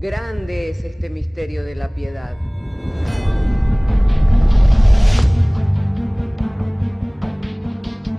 Grande es este misterio de la piedad.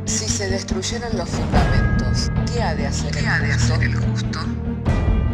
Si se destruyeran los fundamentos, ¿qué ha de hacer el justo?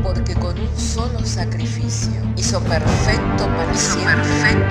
Porque con un solo sacrificio hizo perfecto para siempre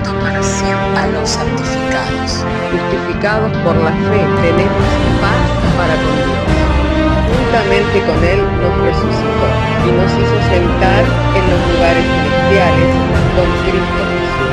a los santificados. Justificados por la fe, tenemos paz para con Dios. Juntamente con Él nos resucitó y nos hizo sentar en los lugares celestiales con Cristo Jesús.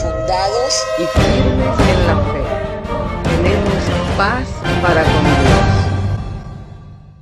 Fundados Y firmes en la fe, tenemos paz para con Dios.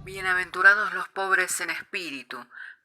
Bienaventurados los pobres en espíritu,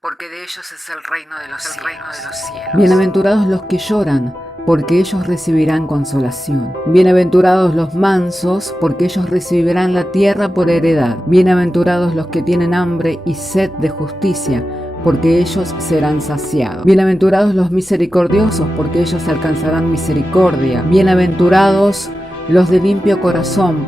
porque de ellos es el reino de los cielos. Bienaventurados los que lloran, porque ellos recibirán consolación. Bienaventurados los mansos, porque ellos recibirán la tierra por heredad. Bienaventurados los que tienen hambre y sed de justicia, porque ellos serán saciados. Bienaventurados los misericordiosos, porque ellos alcanzarán misericordia. Bienaventurados los de limpio corazón,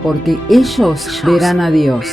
porque ellos verán a Dios.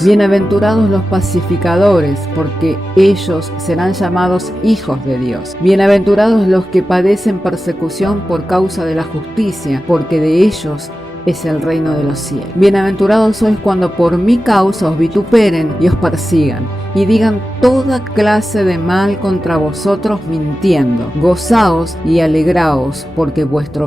Bienaventurados los pacificadores, porque ellos serán llamados hijos de Dios. Bienaventurados los que padecen persecución por causa de la justicia, porque de ellos es el reino de los cielos. Bienaventurados sois cuando por mi causa os vituperen y os persigan, y digan toda clase de mal contra vosotros mintiendo. Gozaos y alegraos, porque vuestro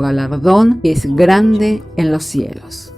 galardón es grande en los cielos.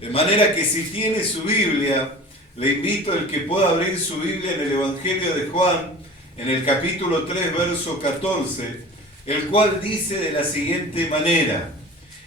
De manera que si tiene su Biblia, le invito al que pueda abrir su Biblia en el Evangelio de Juan, en el capítulo 3, verso 14, el cual dice de la siguiente manera: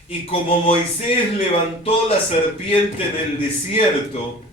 y como Moisés levantó la serpiente en el desierto,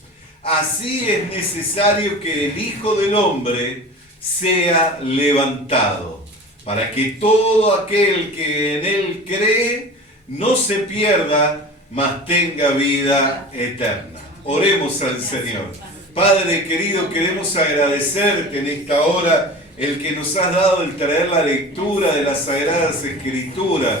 así es necesario que el Hijo del Hombre sea levantado, para que todo aquel que en él cree no se pierda, mas tenga vida eterna. Oremos al Señor. Padre querido, queremos agradecerte en esta hora el que nos has dado el traer la lectura de las Sagradas Escrituras.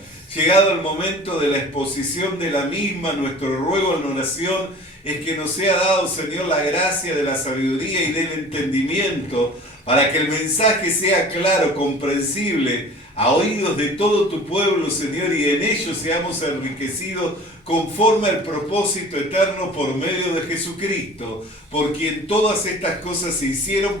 Llegado el momento de la exposición de la misma, nuestro ruego en oración es que nos sea dado, Señor, la gracia de la sabiduría y del entendimiento para que el mensaje sea claro, comprensible, a oídos de todo tu pueblo, Señor, y en ellos seamos enriquecidos conforme al propósito eterno por medio de Jesucristo, por quien todas estas cosas se hicieron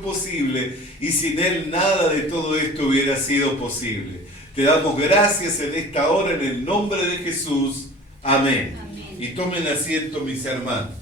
posible y sin Él nada de todo esto hubiera sido posible. Te damos gracias en esta hora en el nombre de Jesús. Amén. Amén. Y tomen asiento, mis hermanos.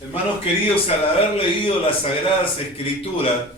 Hermanos queridos, al haber leído las Sagradas Escrituras,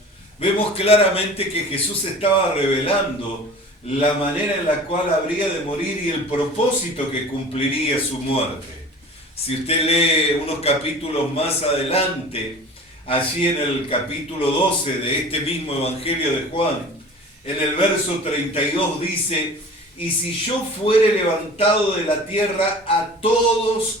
vemos claramente que Jesús estaba revelando la manera en la cual habría de morir y el propósito que cumpliría su muerte. Si usted lee unos capítulos más adelante, allí en el capítulo 12 de este mismo Evangelio de Juan, en el verso 32 dice: y si yo fuere levantado de la tierra, a todos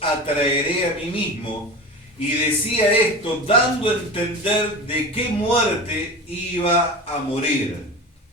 atraeré a mí mismo. Y decía esto dando a entender de qué muerte iba a morir.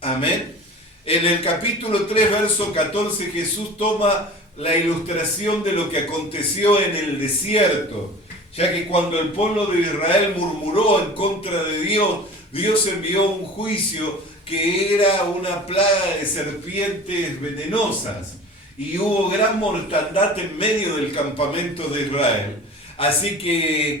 Amén. En el capítulo 3, verso 14, Jesús toma la ilustración de lo que aconteció en el desierto, ya que cuando el pueblo de Israel murmuró en contra de Dios, Dios envió un juicio que era una plaga de serpientes venenosas, y hubo gran mortandad en medio del campamento de Israel. Así que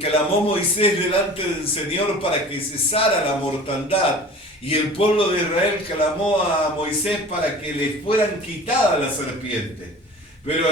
clamó Moisés delante del Señor para que cesara la mortandad, y el pueblo de Israel clamó a Moisés para que les fueran quitadas las serpientes. Pero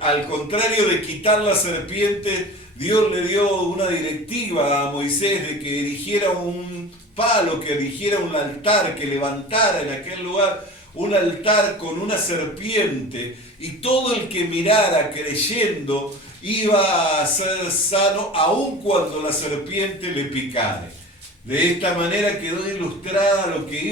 al contrario de quitar las serpientes, Dios le dio una directiva a Moisés de que erigiera un palo, que erigiera un altar, que levantara en aquel lugar un altar con una serpiente, y todo el que mirara creyendo iba a ser sano aun cuando la serpiente le picare. De esta manera quedó ilustrada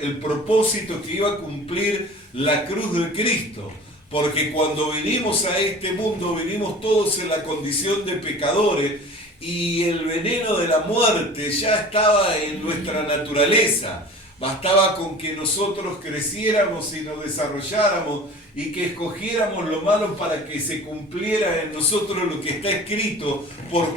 el propósito que iba a cumplir la cruz de Cristo, porque cuando vinimos a este mundo vinimos todos en la condición de pecadores, y el veneno de la muerte ya estaba en nuestra naturaleza. Bastaba con que nosotros creciéramos y nos desarrolláramos y que escogiéramos lo malo para que se cumpliera en nosotros lo que está escrito, por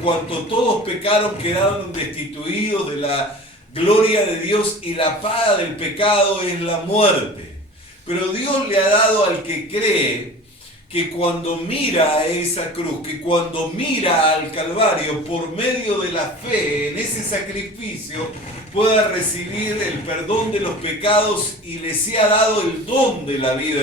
cuanto todos pecaron, quedaron destituidos de la gloria de Dios y la paga del pecado es la muerte. Pero Dios le ha dado al que cree que cuando mira a esa cruz, que cuando mira al Calvario, por medio de la fe en ese sacrificio, pueda recibir el perdón de los pecados y le sea dado el don de la vida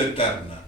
eterna.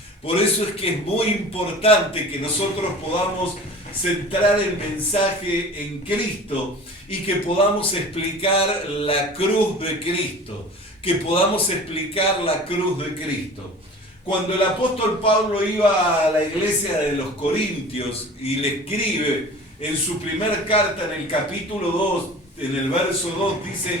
Por eso es que es muy importante que nosotros podamos centrar el mensaje en Cristo y que podamos explicar la cruz de Cristo, que podamos explicar la cruz de Cristo. Cuando el apóstol Pablo iba a la iglesia de los Corintios y le escribe en su primera carta, en el capítulo 2, en el verso 2, dice: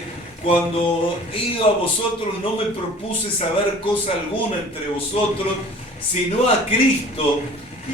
cuando he ido a vosotros no me propuse saber cosa alguna entre vosotros, sino a Cristo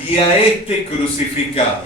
y a este crucificado.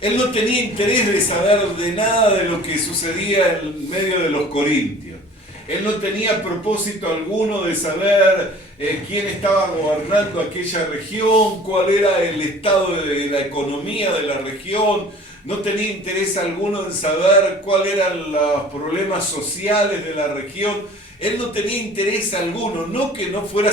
Él no tenía interés de saber de nada de lo que sucedía en medio de los corintios. Él no tenía propósito alguno de saber quién estaba gobernando aquella región, cuál era el estado de la economía de la región. No tenía interés alguno en saber cuáles eran los problemas sociales de la región. Él no tenía interés alguno, no que no fuera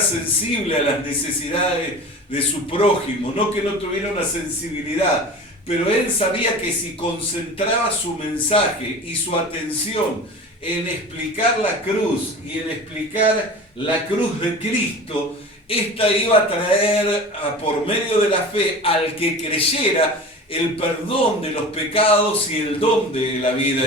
sensible a las necesidades de su prójimo, no que no tuviera una sensibilidad, pero él sabía que si concentraba su mensaje y su atención en explicar la cruz y en explicar la cruz de Cristo, esta iba a traer por medio de la fe al que creyera el perdón de los pecados y el don de la vida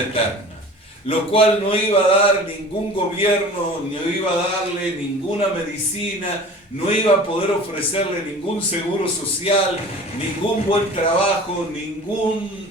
eterna, lo cual no iba a dar ningún gobierno, no iba a darle ninguna medicina, no iba a poder ofrecerle ningún seguro social, ningún buen trabajo, ningún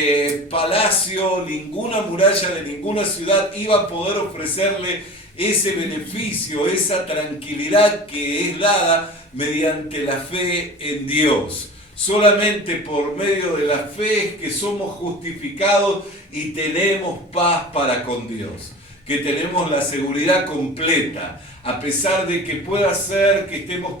palacio, ninguna muralla de ninguna ciudad iba a poder ofrecerle ese beneficio, esa tranquilidad que es dada mediante la fe en Dios. Solamente por medio de la fe es que somos justificados y tenemos paz para con Dios, que tenemos la seguridad completa, a pesar de que pueda ser que estemos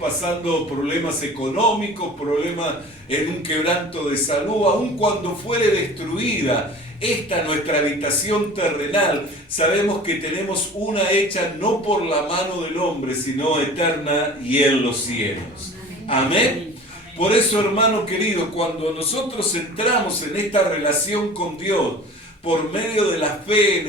pasando problemas económicos, problemas en un quebranto de salud, aun cuando fuere destruida esta nuestra habitación terrenal, sabemos que tenemos una hecha no por la mano del hombre, sino eterna y en los cielos. Amén. Por eso, hermano querido, cuando nosotros entramos en esta relación con Dios, por medio de la fe en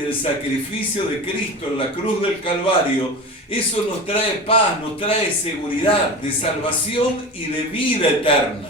el sacrificio de Cristo en la cruz del Calvario, eso nos trae paz, nos trae seguridad de salvación y de vida eterna.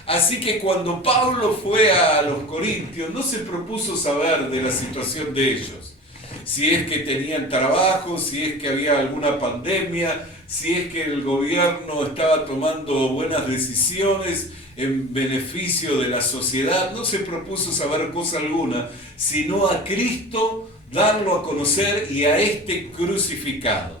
Así que cuando Pablo fue a los Corintios, no se propuso saber de la situación de ellos. Si es que tenían trabajo, si es que había alguna pandemia, si es que el gobierno estaba tomando buenas decisiones en beneficio de la sociedad. No se propuso saber cosa alguna, sino a Cristo, darlo a conocer y a este crucificado.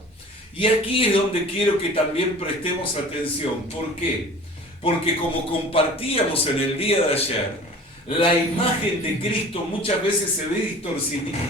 Y aquí es donde quiero que también prestemos atención. ¿Por qué? Porque como compartíamos en el día de ayer, la imagen de Cristo muchas veces se ve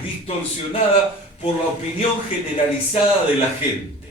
distorsionada por la opinión generalizada de la gente.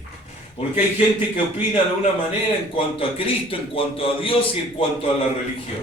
Porque hay gente que opina de una manera en cuanto a Cristo, en cuanto a Dios y en cuanto a la religión.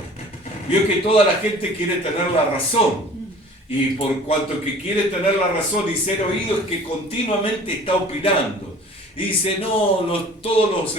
Vio que toda la gente quiere tener la razón. Y por cuanto que quiere tener la razón y ser oído, es que continuamente está opinando. Y dice, no, todos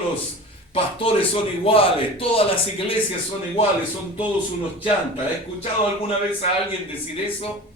los pastores son iguales, todas las iglesias son iguales, son todos unos chantas. ¿Ha escuchado alguna vez a alguien decir eso?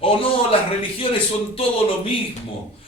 O no, las religiones son todo lo mismo.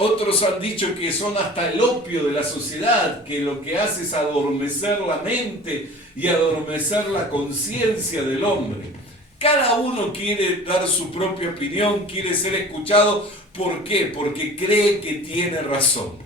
Otros han dicho que son hasta el opio de la sociedad, que lo que hace es adormecer la mente y adormecer la conciencia del hombre. Cada uno quiere dar su propia opinión, quiere ser escuchado. ¿Por qué? Porque cree que tiene razón.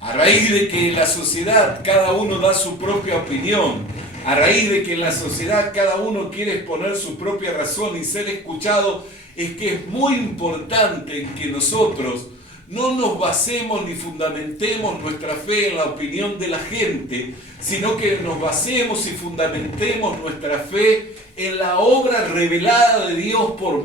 A raíz de que en la sociedad cada uno da su propia opinión, a raíz de que en la sociedad cada uno quiere exponer su propia razón y ser escuchado, es que es muy importante que nosotros no nos basemos ni fundamentemos nuestra fe en la opinión de la gente, sino que nos basemos y fundamentemos nuestra fe en la obra revelada de Dios por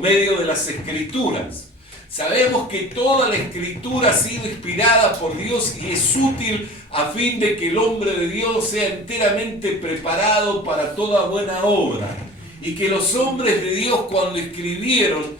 medio de las Escrituras. Sabemos que toda la Escritura ha sido inspirada por Dios y es útil a fin de que el hombre de Dios sea enteramente preparado para toda buena obra. Y que los hombres de Dios cuando escribieron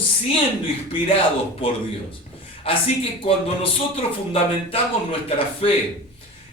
siendo inspirados por Dios. Así que cuando nosotros fundamentamos nuestra fe,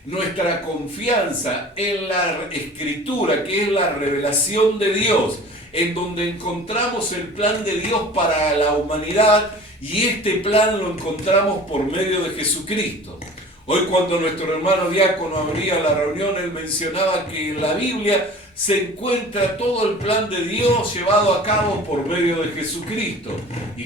nuestra confianza en la Escritura, que es la revelación de Dios, en donde encontramos el plan de Dios para la humanidad, y este plan lo encontramos por medio de Jesucristo. Hoy cuando nuestro hermano diácono abría la reunión, él mencionaba que en la Biblia se encuentra todo el plan de Dios llevado a cabo por medio de Jesucristo. Y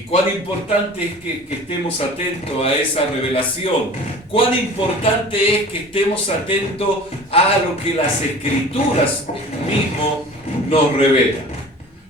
cuán importante es que estemos atentos a esa revelación. Cuán importante es que estemos atentos a lo que las Escrituras mismo nos revelan.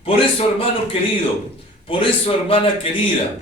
Por eso, hermano querido, por eso, hermana querida,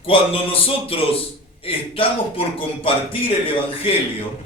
cuando nosotros estamos por compartir el Evangelio,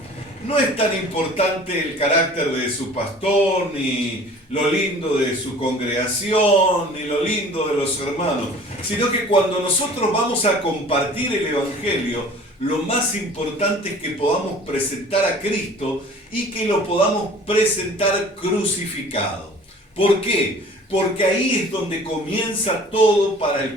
no es tan importante el carácter de su pastor, ni lo lindo de su congregación, ni lo lindo de los hermanos, sino que cuando nosotros vamos a compartir el Evangelio, lo más importante es que podamos presentar a Cristo y que lo podamos presentar crucificado. ¿Por qué? Porque ahí es donde comienza todo para el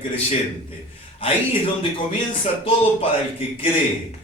creyente. Ahí es donde comienza todo para el que cree.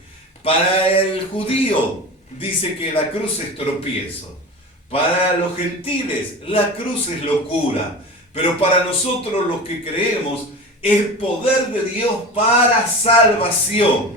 Para el judío dice que la cruz es tropiezo. Para los gentiles la cruz es locura. Pero para nosotros los que creemos es poder de Dios para salvación.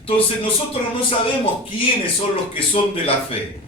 Entonces nosotros no sabemos quiénes son los que son de la fe,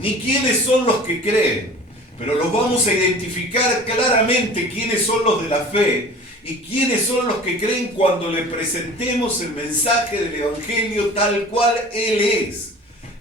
ni quiénes son los que creen. Pero los vamos a identificar claramente quiénes son los de la fe y quiénes son los que creen cuando le presentemos el mensaje del Evangelio tal cual Él es.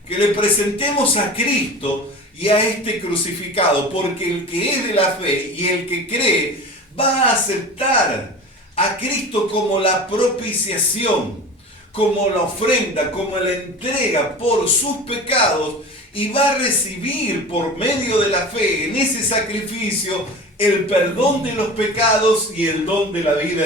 Que le presentemos a Cristo y a este crucificado, porque el que es de la fe y el que cree va a aceptar a Cristo como la propiciación, como la ofrenda, como la entrega por sus pecados, y va a recibir por medio de la fe en ese sacrificio el perdón de los pecados y el don de la vida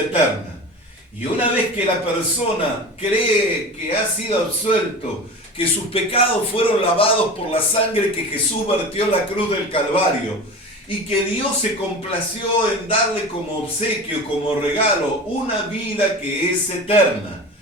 eterna. Y una vez que la persona cree que ha sido absuelto, que sus pecados fueron lavados por la sangre que Jesús vertió en la cruz del Calvario, y que Dios se complació en darle como obsequio, como regalo, una vida que es eterna.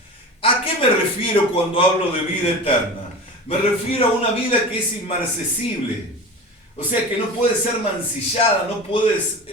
¿A qué me refiero cuando hablo de vida eterna? Me refiero a una vida que es inmarcesible, o sea que no puede ser mancillada,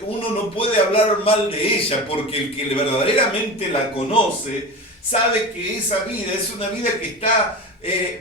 uno no puede hablar mal de ella, porque el que verdaderamente la conoce sabe que esa vida es una vida que está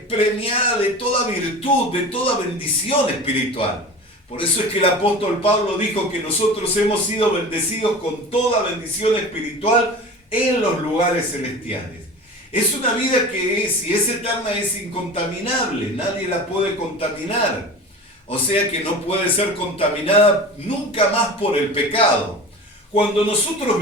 premiada de toda virtud, de toda bendición espiritual. Por eso es que el apóstol Pablo dijo que nosotros hemos sido bendecidos con toda bendición espiritual en los lugares celestiales. Es una vida que, si es eterna, es incontaminable, nadie la puede contaminar. O sea que no puede ser contaminada nunca más por el pecado. Cuando nosotros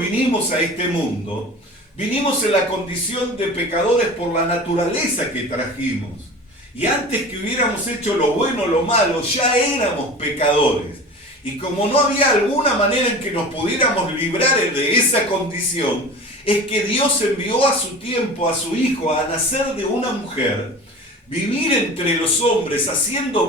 vinimos a este mundo, vinimos en la condición de pecadores por la naturaleza que trajimos. Y antes que hubiéramos hecho lo bueno o lo malo, ya éramos pecadores. Y como no había alguna manera en que nos pudiéramos librar de esa condición, es que Dios envió a su tiempo a su Hijo a nacer de una mujer, vivir entre los hombres, haciendo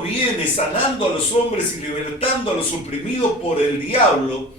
bienes, sanando a los hombres y libertando a los oprimidos por el diablo,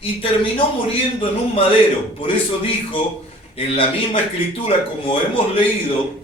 y terminó muriendo en un madero. Por eso dijo en la misma Escritura, como hemos leído,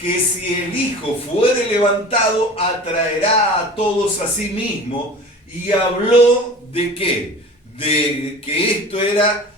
que si el Hijo fuere levantado, atraerá a todos a sí mismo, y habló de ¿qué? De que esto era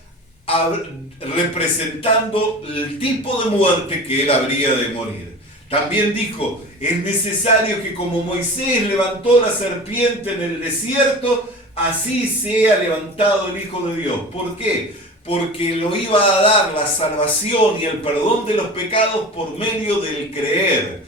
representando el tipo de muerte que él habría de morir. También dijo, es necesario que como Moisés levantó la serpiente en el desierto, así sea levantado el Hijo de Dios. ¿Por qué? Porque lo iba a dar la salvación y el perdón de los pecados por medio del creer.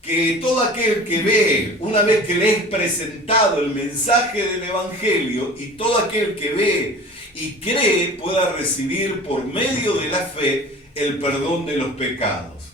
Que todo aquel que ve, una vez que le es presentado el mensaje del Evangelio, y todo aquel que ve y cree, pueda recibir por medio de la fe el perdón de los pecados.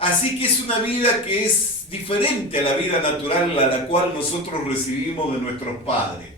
Así que es una vida que es diferente a la vida natural a la cual nosotros recibimos de nuestros padres.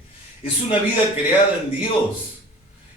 Es una vida creada en Dios.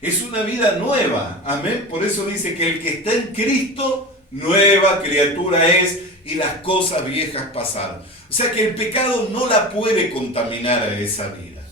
Es una vida nueva, amén. Por eso dice que el que está en Cristo, nueva criatura es, y las cosas viejas pasaron. O sea que el pecado no la puede contaminar a esa vida.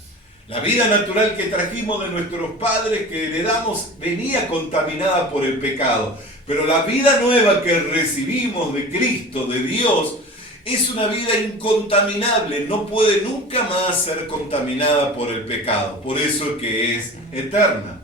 La vida natural que trajimos de nuestros padres, que heredamos, venía contaminada por el pecado. Pero la vida nueva que recibimos de Cristo, de Dios, es una vida incontaminable. No puede nunca más ser contaminada por el pecado. Por eso que es eterna.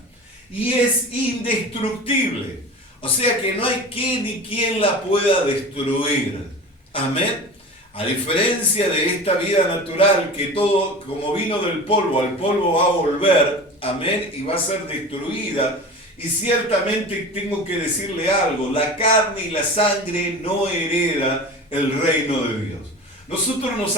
Y es indestructible. O sea que no hay quien ni quien la pueda destruir. Amén. A diferencia de esta vida natural, que todo, como vino del polvo, al polvo va a volver, amén, y va a ser destruida. Y ciertamente tengo que decirle algo, la carne y la sangre no hereda el reino de Dios. Nosotros nos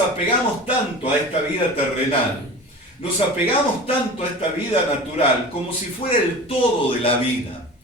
apegamos tanto a esta vida terrenal, nos apegamos tanto a esta vida natural, como si fuera el todo de la vida.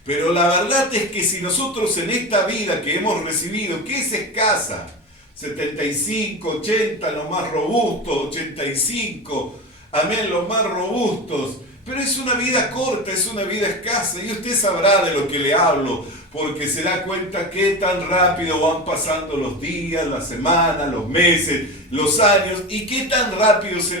Pero la verdad es que si nosotros en esta vida que hemos recibido, que es escasa, 75, 80, los más robustos, 85, amén, los más robustos, pero es una vida corta, es una vida escasa, y usted sabrá de lo que le hablo, porque se da cuenta qué tan rápido van pasando los días, las semanas, los meses, los años, y qué tan rápido se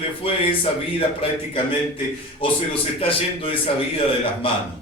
le fue esa vida prácticamente, o se nos está yendo esa vida de las manos.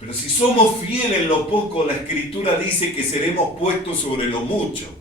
Pero si somos fieles en lo poco, la Escritura dice que seremos puestos sobre lo mucho.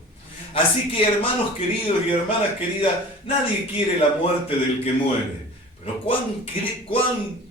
Así que, hermanos queridos y hermanas queridas, nadie quiere la muerte del que muere. Pero cuán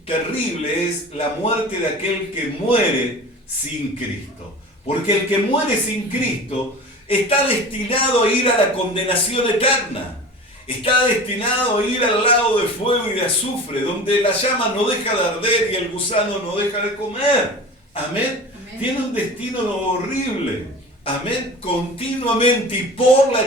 terrible es la muerte de aquel que muere sin Cristo. Porque el que muere sin Cristo está destinado a ir a la condenación eterna. Está destinado a ir al lago de fuego y de azufre, donde la llama no deja de arder y el gusano no deja de comer. Amén. Tiene un destino horrible. Amén, continuamente y por la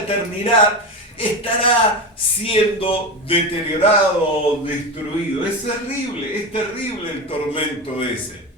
eternidad estará siendo deteriorado, destruido. Es terrible el tormento ese.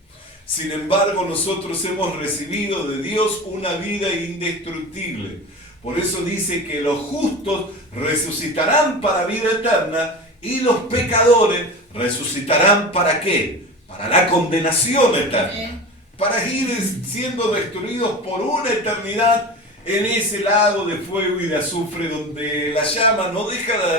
Sin embargo, nosotros hemos recibido de Dios una vida indestructible. Por eso dice que los justos resucitarán para vida eterna y los pecadores resucitarán ¿para qué? Para la condenación eterna. Para ir siendo destruidos por una eternidad en ese lago de fuego y de azufre donde la llama no deja de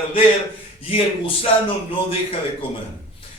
arder y el gusano no deja de comer.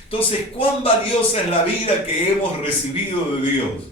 Entonces, cuán valiosa es la vida que hemos recibido de Dios.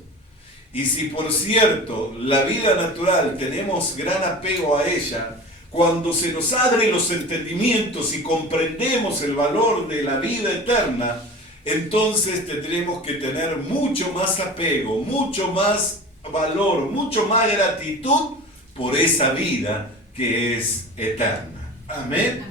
Y si por cierto la vida natural tenemos gran apego a ella, cuando se nos abren los entendimientos y comprendemos el valor de la vida eterna, entonces tendremos que tener mucho más apego, mucho más valor, mucho más gratitud por esa vida que es eterna. Amén.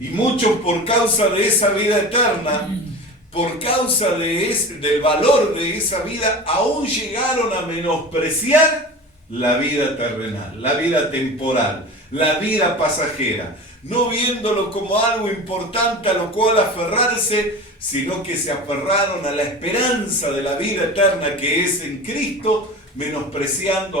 Y muchos por causa de esa vida eterna, por causa del valor de esa vida, aún llegaron a menospreciar la vida terrenal, la vida temporal, la vida pasajera, no viéndolo como algo importante a lo cual aferrarse, sino que se aferraron a la esperanza de la vida eterna que es en Cristo, menospreciando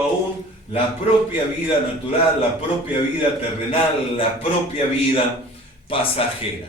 aún la propia vida natural, la propia vida terrenal, la propia vida pasajera.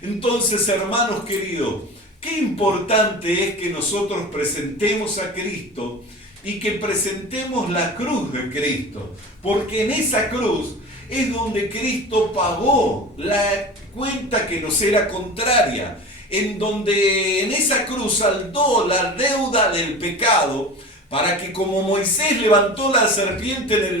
Entonces, hermanos queridos, qué importante es que nosotros presentemos a Cristo y que presentemos la cruz de Cristo, porque en esa cruz es donde Cristo pagó la cuenta que nos era contraria, en donde en esa cruz saldó la deuda del pecado, para que como Moisés levantó la serpiente en el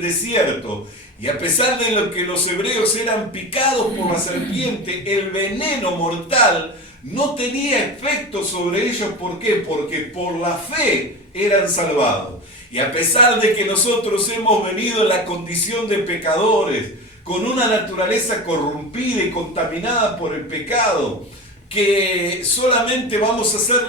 desierto, y a pesar de lo que los hebreos eran picados por la serpiente, el veneno mortal no tenía efecto sobre ellos. ¿Por qué? Porque por la fe eran salvados. Y a pesar de que nosotros hemos venido en la condición de pecadores, con una naturaleza corrompida y contaminada por el pecado, que solamente vamos a ser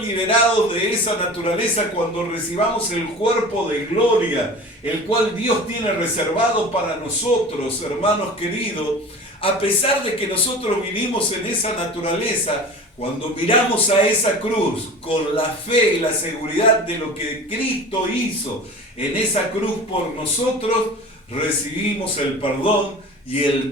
liberados de esa naturaleza cuando recibamos el cuerpo de gloria, el cual Dios tiene reservado para nosotros, hermanos queridos. A pesar de que nosotros vivimos en esa naturaleza, cuando miramos a esa cruz con la fe y la seguridad de lo que Cristo hizo en esa cruz por nosotros, recibimos el perdón y el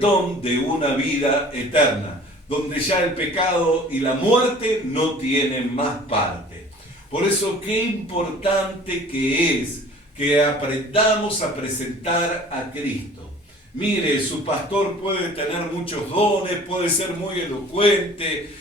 don de una vida eterna, donde ya el pecado y la muerte no tienen más parte. Por eso qué importante que es que aprendamos a presentar a Cristo. Mire, su pastor puede tener muchos dones, puede ser muy elocuente,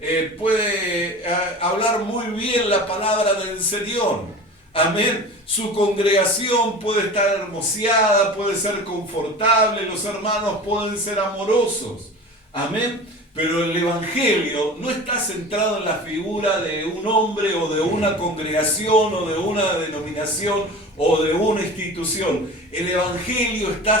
puede hablar muy bien la palabra del Señor. Amén. Su congregación puede estar hermoseada, puede ser confortable, los hermanos pueden ser amorosos. Amén. Pero el Evangelio no está centrado en la figura de un hombre o de una congregación o de una denominación o de una institución. El Evangelio está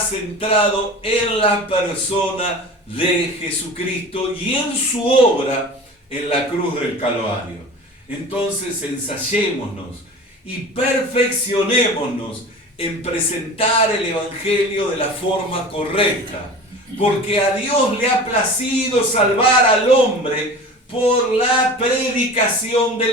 centrado en la persona de Jesucristo y en su obra en la cruz del Calvario. Entonces ensayémonos y perfeccionémonos en presentar el Evangelio de la forma correcta. Porque a Dios le ha placido salvar al hombre por la predicación del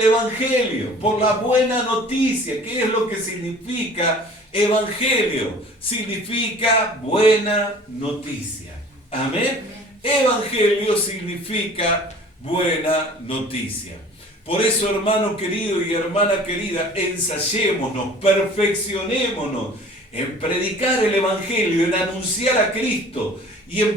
Evangelio, por la buena noticia. ¿Qué es lo que significa Evangelio? Significa buena noticia. Amén. Evangelio significa buena noticia. Por eso, hermano querido y hermana querida, ensayémonos, perfeccionémonos en predicar el Evangelio, en anunciar a Cristo y en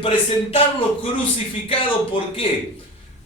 presentarlo crucificado. ¿Por qué?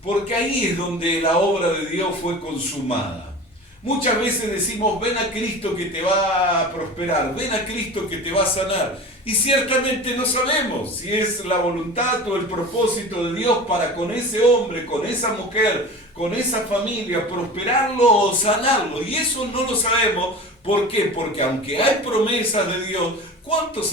Porque ahí es donde la obra de Dios fue consumada. Muchas veces decimos, ven a Cristo que te va a prosperar, ven a Cristo que te va a sanar. Y ciertamente no sabemos si es la voluntad o el propósito de Dios para con ese hombre, con esa mujer, con esa familia, prosperarlo o sanarlo. Y eso no lo sabemos. ¿Por qué? Porque aunque hay promesas de Dios, ¿cuántos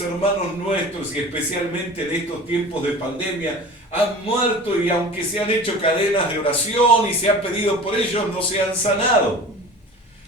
hermanos nuestros, y especialmente en estos tiempos de pandemia, han muerto y aunque se han hecho cadenas de oración y se ha pedido por ellos, no se han sanado?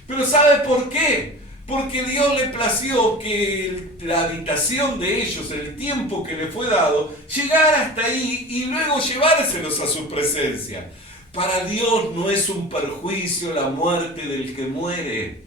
Pero ¿sabe por qué? Porque Dios le plació que la habitación de ellos, el tiempo que le fue dado, llegara hasta ahí y luego llevárselos a su presencia. Para Dios no es un perjuicio la muerte del que muere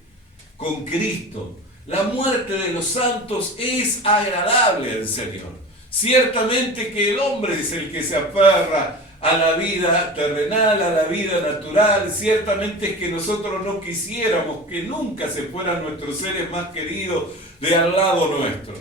con Cristo. La muerte de los santos es agradable al Señor. Ciertamente que el hombre es el que se aferra a la vida terrenal, a la vida natural. Ciertamente es que nosotros no quisiéramos que nunca se fueran nuestros seres más queridos de al lado nuestro.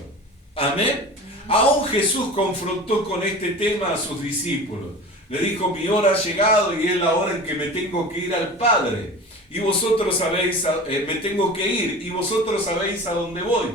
Amén. Aún Jesús confrontó con este tema a sus discípulos. Le dijo, mi hora ha llegado y es la hora en que me tengo que ir al Padre. Y vosotros sabéis, me tengo que ir, y vosotros sabéis a dónde voy.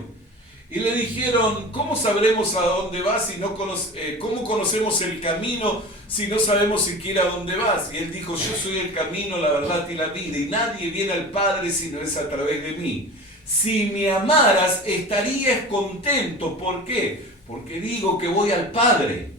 Y le dijeron, ¿cómo sabremos a dónde vas si no cómo conocemos el camino si no sabemos siquiera a dónde vas? Y él dijo, yo soy el camino, la verdad y la vida, y nadie viene al Padre si no es a través de mí. Si me amaras, estarías contento. ¿Por qué? Porque digo que voy al Padre.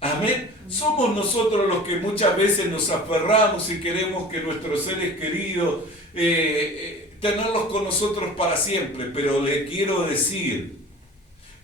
Amén. Somos nosotros los que muchas veces nos aferramos y queremos que nuestros seres queridos tenerlos con nosotros para siempre, pero le quiero decir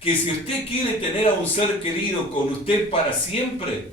que si usted quiere tener a un ser querido con usted para siempre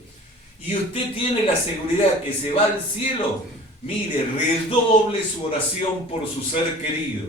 y usted tiene la seguridad que se va al cielo, mire, redoble su oración por su ser querido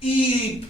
y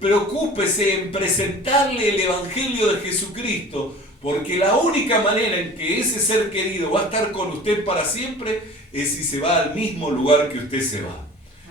preocúpese en presentarle el Evangelio de Jesucristo, porque la única manera en que ese ser querido va a estar con usted para siempre es si se va al mismo lugar que usted se va.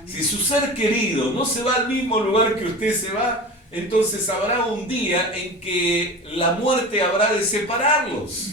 Si su ser querido no se va al mismo lugar que usted se va, entonces habrá un día en que la muerte habrá de separarlos.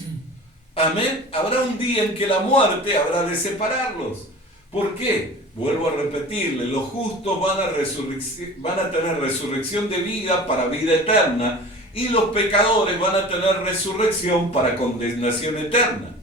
Amén. Habrá un día en que la muerte habrá de separarlos. ¿Por qué? Vuelvo a repetirle, los justos van a tener resurrección de vida para vida eterna, y los pecadores van a tener resurrección para condenación eterna.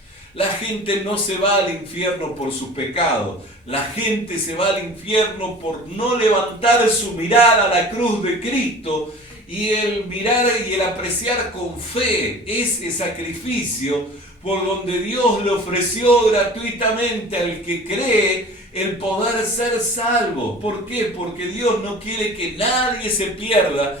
La gente no se va al infierno por sus pecados. La gente se va al infierno por no levantar su mirada a la cruz de Cristo y el mirar y el apreciar con fe ese sacrificio por donde Dios le ofreció gratuitamente al que cree el poder ser salvo. ¿Por qué? Porque Dios no quiere que nadie se pierda,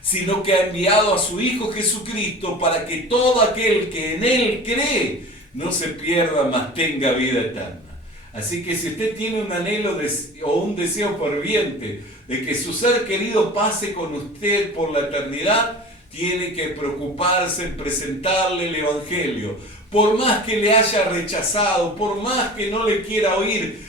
sino que ha enviado a su Hijo Jesucristo para que todo aquel que en Él cree no se pierda, mas tenga vida eterna. Así que si usted tiene un anhelo o un deseo ferviente de que su ser querido pase con usted por la eternidad, tiene que preocuparse en presentarle el Evangelio. Por más que le haya rechazado, por más que no le quiera oír,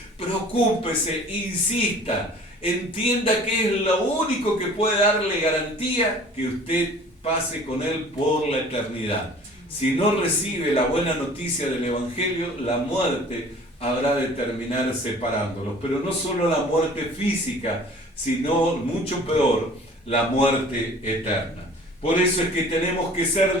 preocúpese, insista, entienda que es lo único que puede darle garantía que usted pase con Él por la eternidad. Si no recibe la buena noticia del Evangelio, la muerte habrá de terminar separándolos. Pero no solo la muerte física, sino, mucho peor, la muerte eterna. Por eso es que tenemos que ser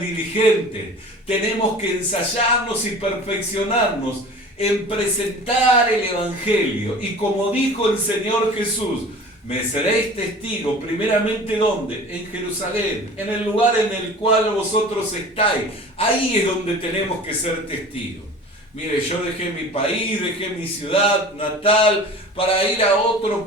diligentes, tenemos que ensayarnos y perfeccionarnos en presentar el Evangelio. Y como dijo el Señor Jesús, me seréis testigo, primeramente ¿dónde? En Jerusalén, en el lugar en el cual vosotros estáis. Ahí es donde tenemos que ser testigos. Mire, yo dejé mi país, dejé mi ciudad natal para ir a otro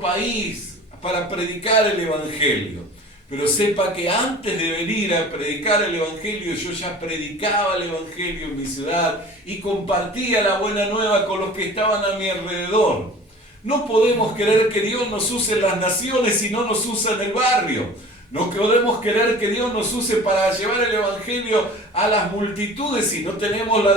país, para predicar el Evangelio. Pero sepa que antes de venir a predicar el Evangelio, yo ya predicaba el Evangelio en mi ciudad y compartía la buena nueva con los que estaban a mi alrededor. No podemos querer que Dios nos use en las naciones si no nos usa en el barrio. No podemos querer que Dios nos use para llevar el Evangelio a las multitudes si no tenemos la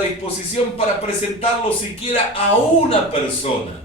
disposición para presentarlo siquiera a una persona.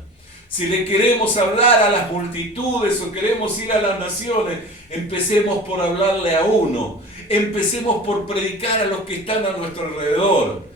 Si le queremos hablar a las multitudes o queremos ir a las naciones, empecemos por hablarle a uno. Empecemos por predicar a los que están a nuestro alrededor.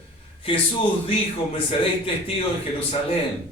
Jesús dijo, me seréis testigos en Jerusalén,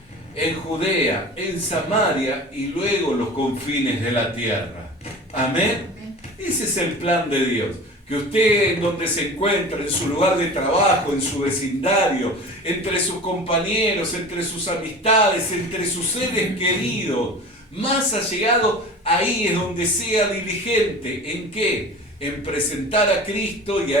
en Judea, en Samaria y luego los confines de la tierra. Amén. Ese es el plan de Dios. Que usted, en donde se encuentra, en su lugar de trabajo, en su vecindario, entre sus compañeros, entre sus amistades, entre sus seres queridos, más allegado, ahí es donde sea diligente. ¿En qué? En presentar a Cristo y a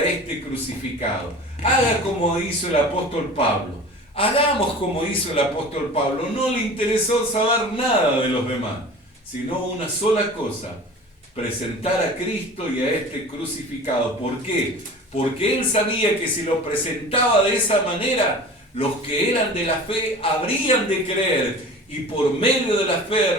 este crucificado. Haga como hizo el apóstol Pablo. Hagamos como hizo el apóstol Pablo. No le interesó saber nada de los demás, sino una sola cosa: presentar a Cristo y a este crucificado. ¿Por qué? Porque él sabía que si lo presentaba de esa manera, los que eran de la fe habrían de creer y por medio de la fe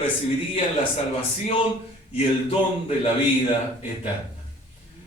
recibirían la salvación y el don de la vida eterna.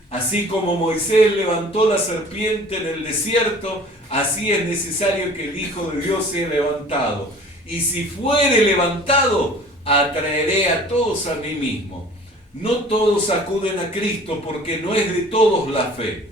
Así como Moisés levantó la serpiente en el desierto, así es necesario que el Hijo de Dios sea levantado. Y si fuere levantado, atraeré a todos a mí mismo. No todos acuden a Cristo porque no es de todos la fe.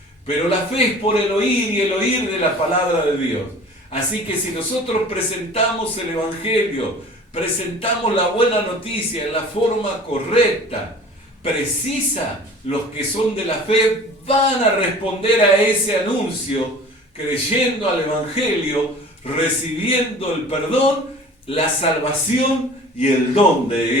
Pero la fe es por el oír y el oír de la palabra de Dios. Así que si nosotros presentamos el Evangelio, presentamos la buena noticia en la forma correcta, precisa, los que son de la fe van a responder a ese anuncio, creyendo al Evangelio, recibiendo el perdón, la salvación y el don de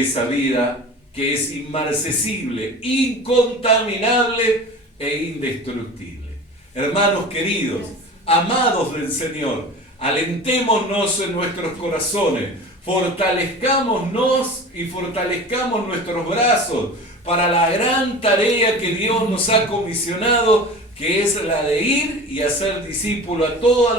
esa vida que es inmarcesible, incontaminable e indestructible. Hermanos queridos, amados del Señor, alentémonos en nuestros corazones, fortalezcámonos y fortalezcamos nuestros brazos para la gran tarea que Dios nos ha comisionado, que es la de ir y hacer discípulo a todas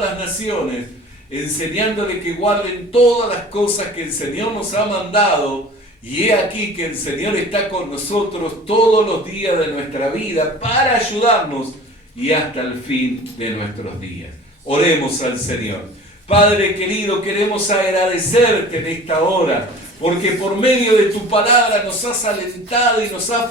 las naciones, enseñándole que guarden todas las cosas que el Señor nos ha mandado. Y he aquí que el Señor está con nosotros todos los días de nuestra vida para ayudarnos y hasta el fin de nuestros días. Oremos al Señor. Padre querido, queremos agradecerte en esta hora, porque por medio de tu palabra nos has alentado y nos has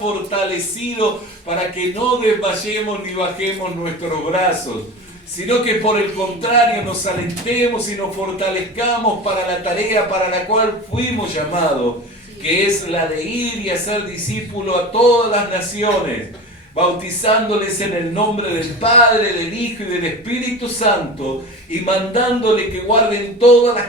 fortalecido para que no desmayemos ni bajemos nuestros brazos, sino que por el contrario nos alentemos y nos fortalezcamos para la tarea para la cual fuimos llamados, que es la de ir y hacer discípulo a todas las naciones, bautizándoles en el nombre del Padre, del Hijo y del Espíritu Santo, y mandándole que guarden todas las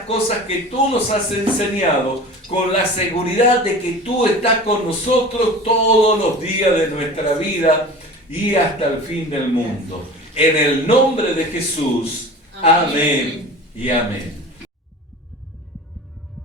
cosas que tú nos has enseñado, con la seguridad de que tú estás con nosotros todos los días de nuestra vida y hasta el fin del mundo. En el nombre de Jesús, amén y amén.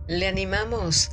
Le animamos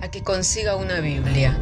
a que consiga una Biblia,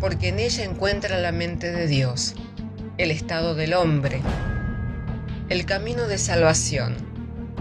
porque en ella encuentra la mente de Dios, el estado del hombre, el camino de salvación,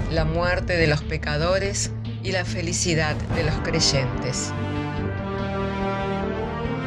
la muerte de los pecadores y la felicidad de los creyentes.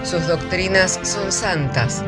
Sus doctrinas son santas,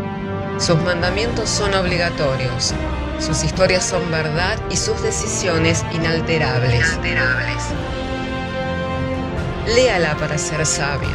sus mandamientos son obligatorios, sus historias son verdad y sus decisiones inalterables. Léala para ser sabio,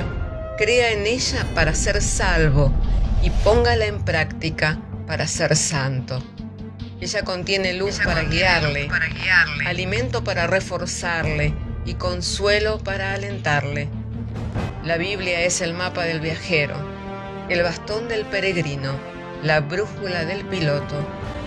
crea en ella para ser salvo y póngala en práctica para ser santo. Ella contiene luz para guiarle, alimento para reforzarle y consuelo para alentarle. La Biblia es el mapa del viajero, el bastón del peregrino, la brújula del piloto,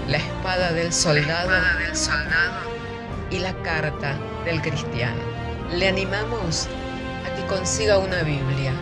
la espada del soldado y la carta del cristiano. Le animamos a que consiga una Biblia,